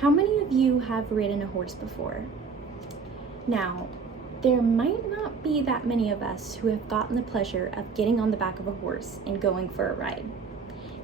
How many of you have ridden a horse before? Now, there might not be that many of us who have gotten the pleasure of getting on the back of a horse and going for a ride.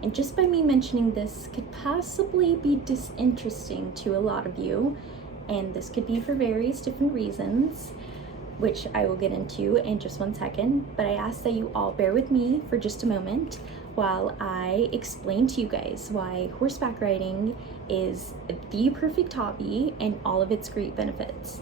And just by me mentioning this could possibly be disinteresting to a lot of you, and this could be for various different reasons, which I will get into in just one second, but I ask that you all bear with me for just a moment while I explain to you guys why horseback riding is the perfect hobby and all of its great benefits.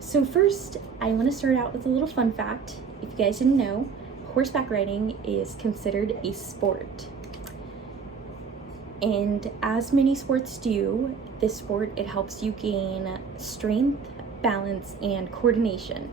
So first, I want to start out with a little fun fact. If you guys didn't know, horseback riding is considered a sport. And as many sports do, this sport, it helps you gain strength, balance, and coordination.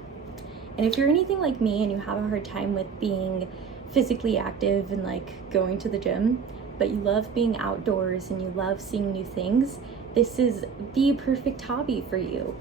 And if you're anything like me and you have a hard time with being physically active and like going to the gym, but you love being outdoors and you love seeing new things, this is the perfect hobby for you.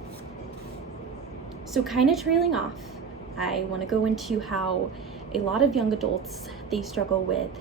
So kind of trailing off, I want to go into how a lot of young adults, they struggle with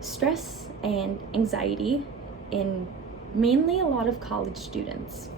stress and anxiety in mainly a lot of college students.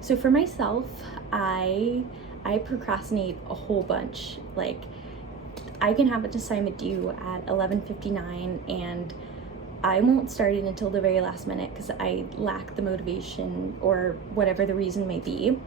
So for myself, I procrastinate a whole bunch. Like, I can have an assignment due at 11:59 and I won't start it until the very last minute because I lack the motivation or whatever the reason may be.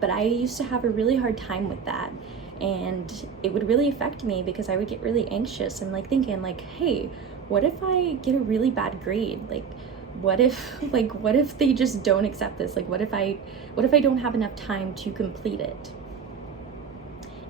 But I used to have a really hard time with that, and it would really affect me because I would get really anxious. I'm like thinking like, hey, what if I get a really bad grade? Like, what if they just don't accept this? Like, what if I don't have enough time to complete it?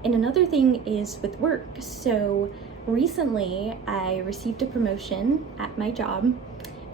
And another thing is with work. So recently I received a promotion at my job,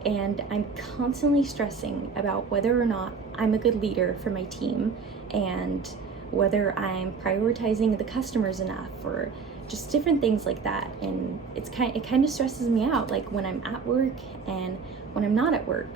and I'm constantly stressing about whether or not I'm a good leader for my team and whether I'm prioritizing the customers enough or just different things like that. And it kind of stresses me out, like when I'm at work and when I'm not at work.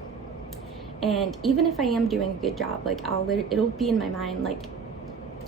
And even if I am doing a good job, like it'll be in my mind like,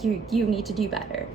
you need to do better.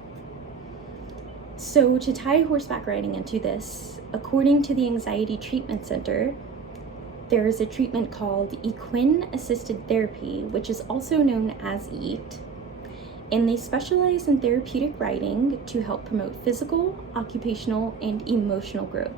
So to tie horseback riding into this, according to the Anxiety Treatment Center, there is a treatment called equine assisted therapy, which is also known as EAT. And they specialize in therapeutic riding to help promote physical, occupational, and emotional growth.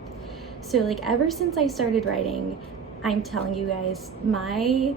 So like ever since I started riding, I'm telling you guys, my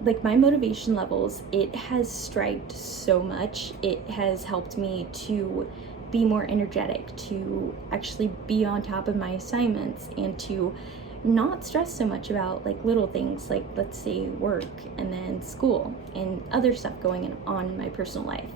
motivation levels, it has striped so much. It has helped me to be more energetic, to actually be on top of my assignments, and to not stress so much about like little things like, let's say, work and then school and other stuff going on in my personal life.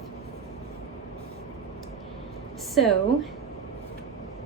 So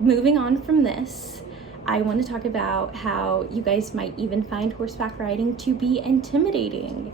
moving on from this, I want to talk about how you guys might even find horseback riding to be intimidating.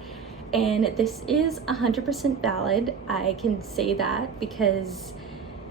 And this is 100% valid. I can say that because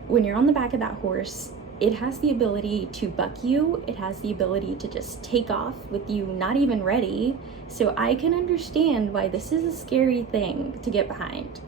when you're on the back of that horse, it has the ability to buck you. It has the ability to just take off with you not even ready. So I can understand why this is a scary thing to get behind.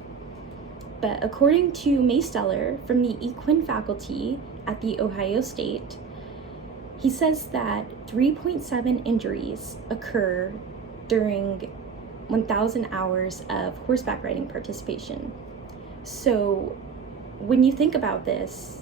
But according to May Steller from the equine faculty at the Ohio State, he says that 3.7 injuries occur during 1,000 hours of horseback riding participation. So when you think about this,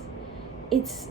it's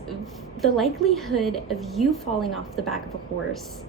the likelihood of you falling off the back of a horse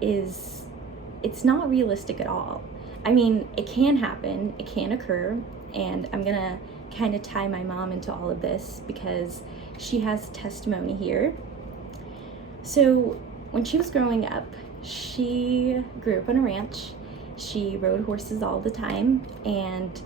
it's not realistic at all. I mean, it can happen, it can occur, and I'm gonna kind of tie my mom into all of this because she has testimony here. So when she was growing up, she grew up on a ranch. She rode horses all the time, and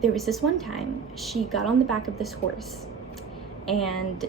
there was this one time she got on the back of this horse, and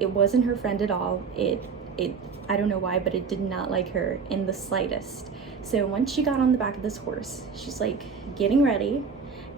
it wasn't her friend at all. I don't know why, but it did not like her in the slightest. So once she got on the back of this horse, she's like getting ready,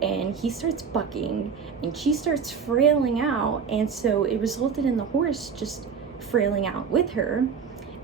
and he starts bucking, and she starts frailing out, and so it resulted in the horse just frailing out with her,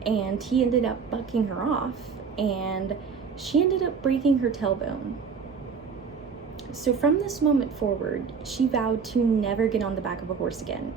and he ended up bucking her off, and she ended up breaking her tailbone. So from this moment forward, she vowed to never get on the back of a horse again.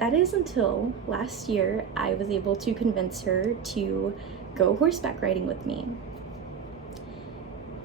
that is until last year I was able to convince her to go horseback riding with me.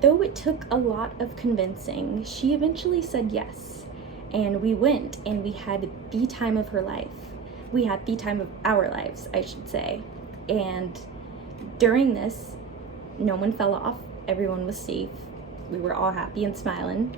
Though it took a lot of convincing, she eventually said yes. And we went and we had the time of her life. We had the time of our lives, I should say. And during this, no one fell off. Everyone was safe. We were all happy and smiling.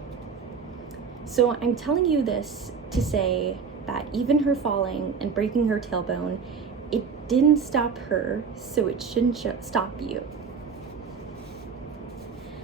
So I'm telling you this to say that even her falling and breaking her tailbone, it didn't stop her, so it shouldn't stop you.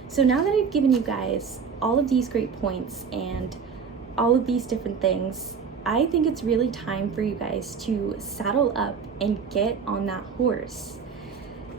So now that I've given you guys all of these great points and all of these different things, I think it's really time for you guys to saddle up and get on that horse.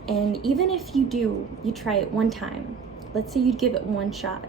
And even if you try it one time, let's say you give it one shot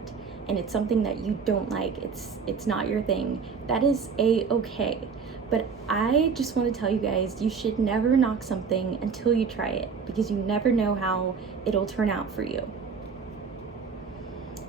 and it's something that you don't like, it's not your thing, that is okay. But I just want to tell you guys, you should never knock something until you try it, because you never know how it'll turn out for you.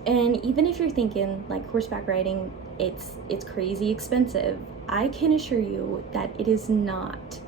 And even if you're thinking like horseback riding, it's crazy expensive, I can assure you that it is not.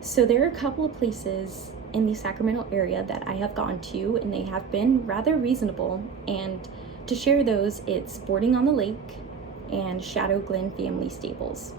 So there are a couple of places in the Sacramento area that I have gone to, and they have been rather reasonable. And to share those, it's Boarding on the Lake and Shadow Glen Family Stables.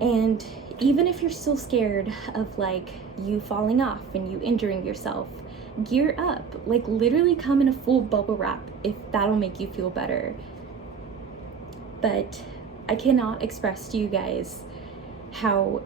And even if you're still scared of like you falling off and you injuring yourself, gear up. Like literally come in a full bubble wrap if that'll make you feel better. But I cannot express to you guys how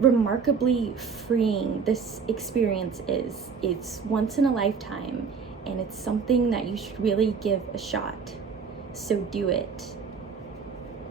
remarkably freeing this experience is. It's once in a lifetime, and it's something that you should really give a shot. So do it.